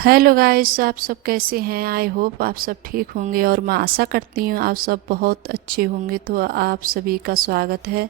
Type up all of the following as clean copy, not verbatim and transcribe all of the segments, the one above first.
Hello guys, आप सब कैसे हैं। आई होप आप सब ठीक होंगे और मैं आशा करती हूँ आप सब बहुत अच्छे होंगे। तो आप सभी का स्वागत है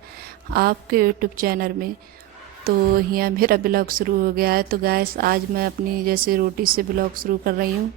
आपके यूट्यूब चैनल में। तो यहाँ मेरा ब्लॉग शुरू हो गया है। तो गाइस, आज मैं अपनी जैसे रोटी से ब्लॉग शुरू कर रही हूँ।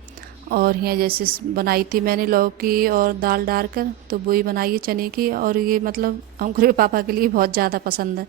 और यहाँ जैसे बनाई थी मैंने लौकी और दाल डालकर, तो वही बनाई है चने की। और ये मतलब अंकुर के पापा के लिए बहुत ज़्यादा पसंद है,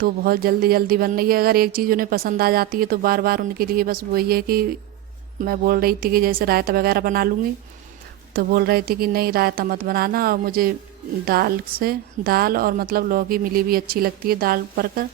तो बहुत जल्दी जल्दी बन रही है। अगर एक चीज़ उन्हें पसंद आ जाती है तो बार बार उनके लिए बस वही है कि मैं बोल रही थी कि जैसे रायता वगैरह बना लूँगी, तो बोल रही थी कि नहीं रायता मत बनाना, और मुझे दाल और मतलब लौकी मिली भी अच्छी लगती है दाल पर कर,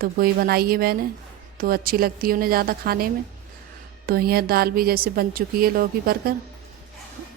तो वही बनाई है मैंने। तो अच्छी लगती है उन्हें ज़्यादा खाने में। तो यह दाल भी जैसे बन चुकी है लौकी पर कर,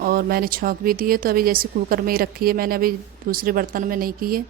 और मैंने छौंक भी दी है। तो अभी जैसे कुकर में ही रखी है मैंने, अभी दूसरे बर्तन में नहीं की है।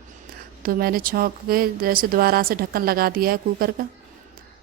तो मैंने छौंक के जैसे दोबारा से ढक्कन लगा दिया है कुकर का।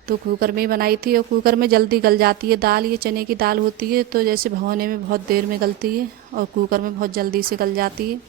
तो कुकर में ही बनाई थी, और कुकर में जल्दी गल जाती है दाल। ये चने की दाल होती है तो जैसे भगोने में बहुत देर में गलती है, और कुकर में बहुत जल्दी से गल जाती है।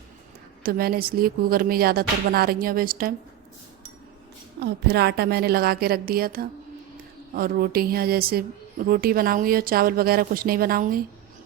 तो मैंने इसलिए कुकर में ज़्यादातर बना रही हूँ अब इस टाइम। और फिर आटा मैंने लगा के रख दिया था। और रोटी यहाँ जैसे रोटी बनाऊँगी, और चावल वगैरह कुछ नहीं बनाऊँगी,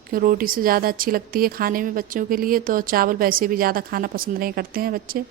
क्यों रोटी से ज़्यादा अच्छी लगती है खाने में बच्चों के लिए। तो चावल वैसे भी ज़्यादा खाना पसंद नहीं करते हैं बच्चे।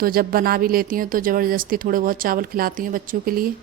तो जब बना भी लेती हूँ तो ज़बरदस्ती थोड़े बहुत चावल खिलाती हूँ बच्चों के लिए,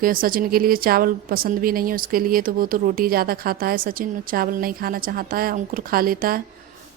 कि सचिन के लिए चावल पसंद भी नहीं है उसके लिए। तो वो तो रोटी ज़्यादा खाता है, सचिन चावल नहीं खाना चाहता है। अंकुर खा लेता है,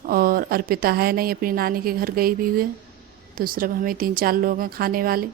और अर्पिता है नहीं, अपनी नानी के घर गई भी हुई है। तो सिर्फ हमें 3-4 लोग हैं खाने वाले।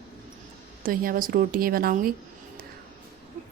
तो यहाँ बस रोटी ही बनाऊँगी।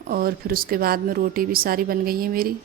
और फिर उसके बाद में रोटी भी सारी बन गई है मेरी।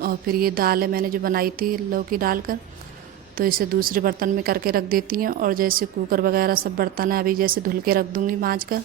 और फिर ये दाल है मैंने जो बनाई थी लौकी डालकर, तो इसे दूसरे बर्तन में करके रख देती हूँ। और जैसे कुकर वगैरह सब बर्तन है अभी जैसे धुल के रख दूँगी मांज कर।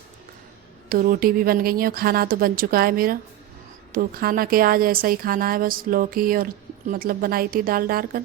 तो रोटी भी बन गई है और खाना तो बन चुका है मेरा। तो खाना के आज ऐसा ही खाना है, बस लौकी और मतलब बनाई थी दाल डालकर,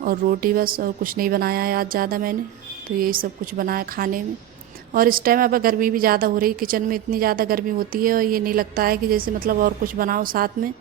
और रोटी बस, और कुछ नहीं बनाया है आज ज़्यादा मैंने। तो यही सब कुछ बनाया खाने में। और इस टाइम अब गर्मी भी ज़्यादा हो रही, किचन में इतनी ज़्यादा गर्मी होती है, और ये नहीं लगता है कि जैसे मतलब और कुछ बनाओ साथ में,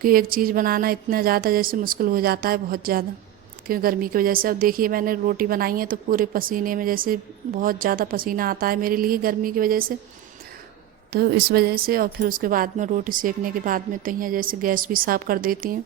कि एक चीज़ बनाना इतना ज़्यादा जैसे मुश्किल हो जाता है बहुत ज़्यादा, क्योंकि गर्मी की वजह से। अब देखिए मैंने रोटी बनाई है तो पूरे पसीने में जैसे बहुत ज़्यादा पसीना आता है मेरे लिए गर्मी की वजह से। तो इस वजह से, और फिर उसके बाद में रोटी सेकने के बाद में तो यहाँ जैसे गैस भी साफ़ कर देती हूँ।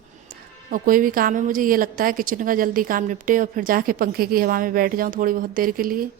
और कोई भी काम है मुझे ये लगता है किचन का जल्दी काम निपटे, और फिर जाके पंखे की हवा में बैठ जाऊँ थोड़ी बहुत देर के लिए।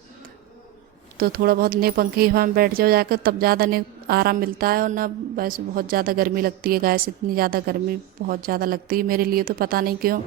तो थोड़ा बहुत ने पंखे की हवा में बैठ जाओ जाकर, तब ज़्यादा ने आराम मिलता है। और ना वैसे बहुत ज़्यादा गर्मी लगती है गैस, इतनी ज़्यादा गर्मी बहुत ज़्यादा लगती है मेरे लिए। तो पता नहीं क्यों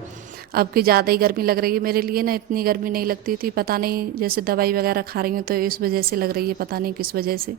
अब की ज़्यादा ही गर्मी लग रही है मेरे लिए ना, इतनी गर्मी नहीं लगती थी, पता नहीं जैसे दवाई वगैरह खा रही हूँ तो इस वजह से लग रही है, पता नहीं किस वजह से।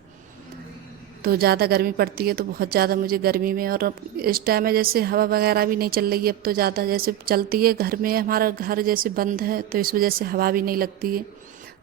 तो ज़्यादा गर्मी पड़ती है तो बहुत ज़्यादा मुझे गर्मी में। और अब इस टाइम में जैसे हवा वगैरह भी नहीं चल रही है अब, तो ज़्यादा जैसे चलती है घर में, हमारा घर जैसे बंद है तो इस वजह से हवा भी नहीं लगती है।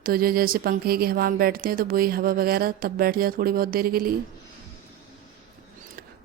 तो जो जैसे पंखे की हवा में बैठते हैं तो वही हवा वगैरह तब बैठ जाओ थोड़ी बहुत देर के लिए।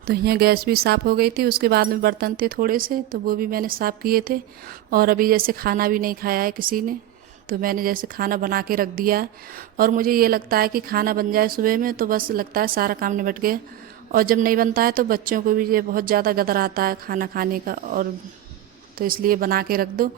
तो यहाँ गैस भी साफ़ हो गई थी, उसके बाद में बर्तन थे थोड़े से तो वो भी मैंने साफ़ किए थे। और अभी जैसे खाना भी नहीं खाया है किसी ने, तो मैंने जैसे खाना बना के रख दिया है। और मुझे ये लगता है कि खाना बन जाए सुबह में तो बस लगता है सारा काम निपट गया। और जब नहीं बनता है तो बच्चों को भी ये बहुत ज़्यादा गदर आता है खाना खाने का, और तो इसलिए बना के रख दो,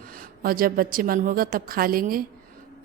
और जब बच्चे मन होगा तब खा लेंगे।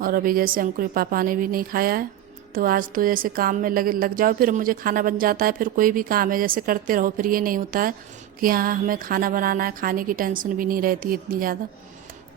और अभी जैसे अंकुर पापा ने भी नहीं खाया है, तो आज तो जैसे काम में लग जाओ, फिर मुझे खाना बन जाता है। फिर कोई भी काम है जैसे करते रहो, फिर ये नहीं होता है कि हाँ हमें खाना बनाना है, खाने की टेंशन भी नहीं रहती है इतनी ज़्यादा।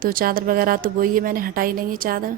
तो चादर वगैरह तो वही है, मैंने हटाई नहीं है चादर।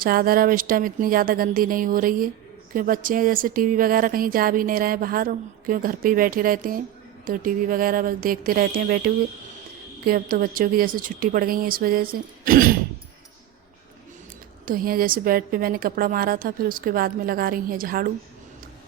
चादर अब इस टाइम इतनी ज़्यादा गंदी नहीं हो रही है, क्यों बच्चे हैं जैसे टीवी वगैरह कहीं जा भी नहीं रहे हैं बाहर, क्यों घर पे ही बैठे रहते हैं। तो टीवी वगैरह बस देखते रहते हैं बैठे हुए, कि अब तो बच्चों की जैसे छुट्टी पड़ गई है इस वजह से। तो यहाँ जैसे बेड पे मैंने कपड़ा मारा था, फिर उसके बाद में लगा रही हैं झाड़ू।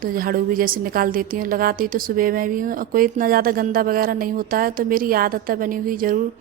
तो झाड़ू भी जैसे निकाल देती हूँ, लगाती तो सुबह में भी हूँ, और कोई इतना ज़्यादा गंदा वगैरह नहीं होता है। तो मेरी आदत है बनी हुई ज़रूर,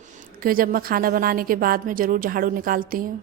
क्यों जब मैं खाना बनाने के बाद में ज़रूर झाड़ू निकालती हूँ,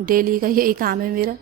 डेली का यही काम है मेरा।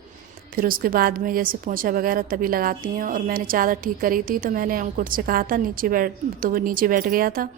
फिर उसके बाद में जैसे पोंछा वगैरह तभी लगाती हूँ। और मैंने चादर ठीक करी थी तो मैंने अंकुर से कहा था नीचे बैठ, तो वो नीचे बैठ गया था।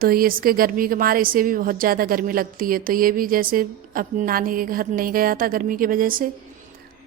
तो ये इसके गर्मी के मारे इसे भी बहुत ज़्यादा गर्मी लगती है, तो ये भी जैसे अपनी नानी के घर नहीं गया था गर्मी की वजह से,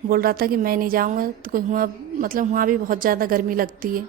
बोल रहा था कि मैं नहीं जाऊंगा। तो हुआ मतलब वहाँ भी बहुत ज़्यादा गर्मी लगती है।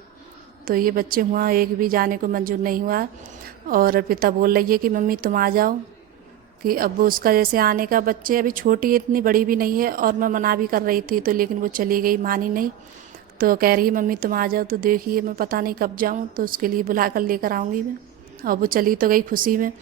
तो ये बच्चे हुआ एक भी जाने को मंजूर नहीं हुआ। और पिता बोल रही है कि मम्मी तुम आ जाओ, कि अब वो उसका जैसे आने का, बच्चे अभी छोटी है इतनी बड़ी भी नहीं है। और मैं मना भी कर रही थी तो लेकिन वो चली गई, मानी नहीं। तो कह रही है मम्मी तुम आ जाओ, तो देखिए मैं पता नहीं कब जाऊँ, तो उसके लिए बुला कर लेकर आऊँगी मैं। अब वो चली तो गई खुशी में,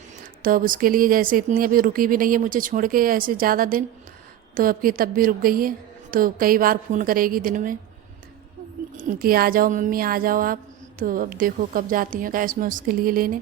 तो अब उसके लिए जैसे इतनी अभी रुकी भी नहीं है मुझे छोड़ के ऐसे ज़्यादा दिन, तो अब की तब भी रुक गई है। तो कई बार फ़ोन करेगी दिन में कि आ जाओ मम्मी आ जाओ आप। तो अब देखो कब जाती हूँ गैस मैं उसके लिए लेने।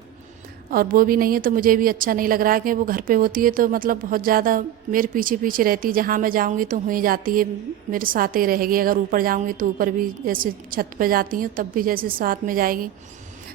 और वो भी नहीं है तो मुझे भी अच्छा नहीं लग रहा है कि वो घर पे होती है तो मतलब बहुत ज़्यादा मेरे पीछे पीछे रहती है, जहाँ मैं जाऊँगी तो वहीं जाती है, मेरे साथ ही रहेगी। अगर ऊपर जाऊँगी तो ऊपर भी जैसे छत पे जाती हूँ तब भी जैसे साथ में जाएगी,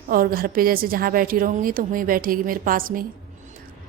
और घर पे जैसे जहाँ बैठी रहूँगी तो वहीं बैठेगी मेरे पास में ही।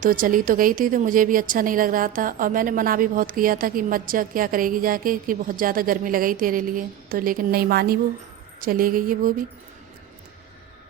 तो चली तो गई थी तो मुझे भी अच्छा नहीं लग रहा था, और मैंने मना भी बहुत किया था कि मत जा, क्या करेगी जाके, कि बहुत ज़्यादा गर्मी लगाई तेरे लिए, तो लेकिन नहीं मानी, वो चली गई है वो भी।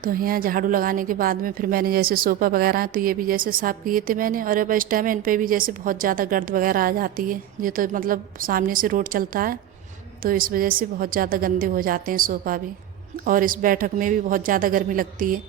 तो यहाँ झाड़ू लगाने के बाद में फिर मैंने जैसे सोफ़ा वगैरह तो ये भी जैसे साफ़ किए थे मैंने, और अब इस टाइम इन पे भी जैसे बहुत ज़्यादा गर्द वगैरह आ जाती है। ये तो मतलब सामने से रोड चलता है तो इस वजह से बहुत ज़्यादा गंदे हो जाते हैं सोफ़ा भी। और इस बैठक में भी बहुत ज़्यादा गर्मी लगती है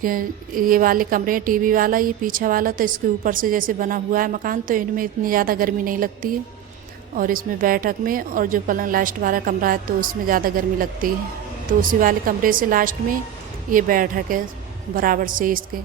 कि ये वाले कमरे टीवी वाला, ये पीछे वाला, तो इसके ऊपर से जैसे बना हुआ है मकान, तो इनमें इतनी ज़्यादा गर्मी नहीं लगती है। और इसमें बैठक में और जो पलंग लास्ट वाला कमरा है तो उसमें ज़्यादा गर्मी लगती है। तो उसी वाले कमरे से लास्ट में ये बैठक है बराबर से इसके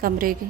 कमरे की,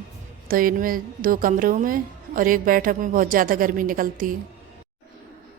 तो इनमें 2 कमरों में और एक बैठक में बहुत ज़्यादा गर्मी निकलती है।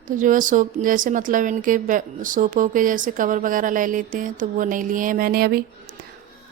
तो जो है जैसे मतलब इनके सोफ़ों के जैसे कवर वगैरह ले लेते हैं तो वो नहीं लिए हैं मैंने अभी।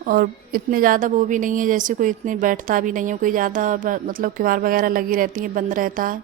और इतने ज़्यादा वो भी नहीं है, जैसे कोई इतने बैठता भी नहीं है कोई ज़्यादा, मतलब किवाड़ वगैरह लगी रहती है, बंद रहता है।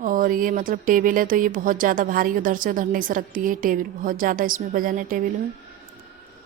और ये मतलब टेबल है तो ये बहुत ज़्यादा भारी, उधर से उधर नहीं सरकती है टेबल, बहुत ज़्यादा इसमें वजन है टेबल में।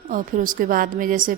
और फिर उसके बाद में जैसे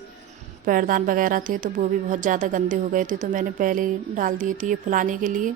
पैरदान वगैरह थे तो वो भी बहुत ज़्यादा गंदे हो गए थे, तो मैंने पहले ही डाल दिए थे ये फुलाने के लिए।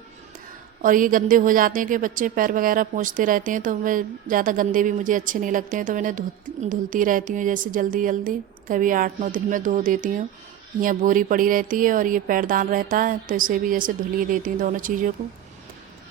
और ये गंदे हो जाते हैं कि बच्चे पैर वगैरह पोंछते रहते हैं, तो मैं ज़्यादा गंदे भी मुझे अच्छे नहीं लगते हैं, तो मैंने धुलती रहती हूँ जैसे जल्दी जल्दी, कभी 8-9 दिन में धो देती हूँ। यहाँ बोरी पड़ी रहती है और ये पैरदान रहता है तो इसे भी जैसे धुल ही देती हूँ दोनों चीज़ों को।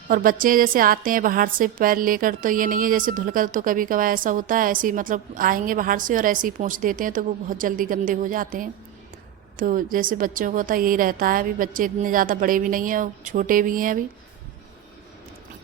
और बच्चे जैसे आते हैं बाहर से पैर लेकर, तो ये नहीं है जैसे धुलकर, तो कभी कभार ऐसा होता है ऐसे ही मतलब आएंगे बाहर से और ऐसे ही पोंछ देते हैं तो वो बहुत जल्दी गंदे हो जाते हैं। तो जैसे बच्चों को तो यही रहता है, अभी बच्चे इतने ज़्यादा बड़े भी नहीं हैं और छोटे भी हैं अभी,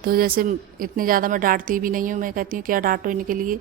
तो जैसे इतने ज़्यादा मैं डांटती भी नहीं हूँ, मैं कहती हूँ क्या डांटो इनके लिए,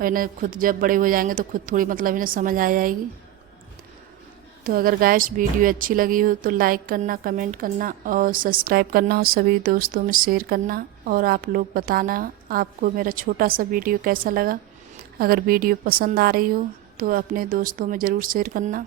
और इन्हें खुद जब बड़े हो जाएंगे तो खुद थोड़ी मतलब इन्हें समझ आ जाएगी। तो अगर गाइस वीडियो अच्छी लगी हो तो लाइक करना, कमेंट करना और सब्सक्राइब करना, और सभी दोस्तों में शेयर करना, और आप लोग बताना आपको मेरा छोटा सा वीडियो कैसा लगा। अगर वीडियो पसंद आ रही हो तो अपने दोस्तों में ज़रूर शेयर करना।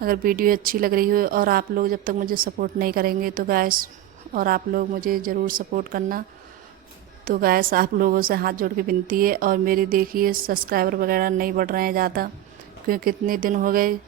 अगर वीडियो अच्छी लग रही हो, और आप लोग जब तक मुझे सपोर्ट नहीं करेंगे तो गाइस, और आप लोग मुझे ज़रूर सपोर्ट करना। तो गाइस आप लोगों से हाथ जोड़ के विनती है, और मेरे देखिए सब्सक्राइबर वगैरह नहीं बढ़ रहे हैं ज़्यादा, क्योंकि कितने दिन हो गए,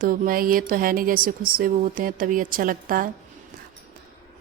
तो मैं ये तो है नहीं जैसे खुद से वो होते हैं तभी अच्छा लगता है।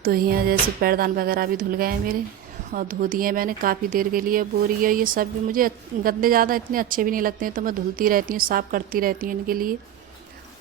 तो यहाँ जैसे पैरदान वगैरह भी धुल गए हैं मेरे, और धो दिए मैंने काफ़ी देर के लिए। बोरी है ये सब भी मुझे गंदे ज़्यादा इतने अच्छे भी नहीं लगते हैं, तो मैं धुलती रहती हूँ, साफ़ करती रहती हूँ इनके लिए।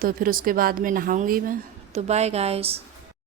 तो फिर उसके बाद में नहाऊंगी मैं। तो बाय गाइस।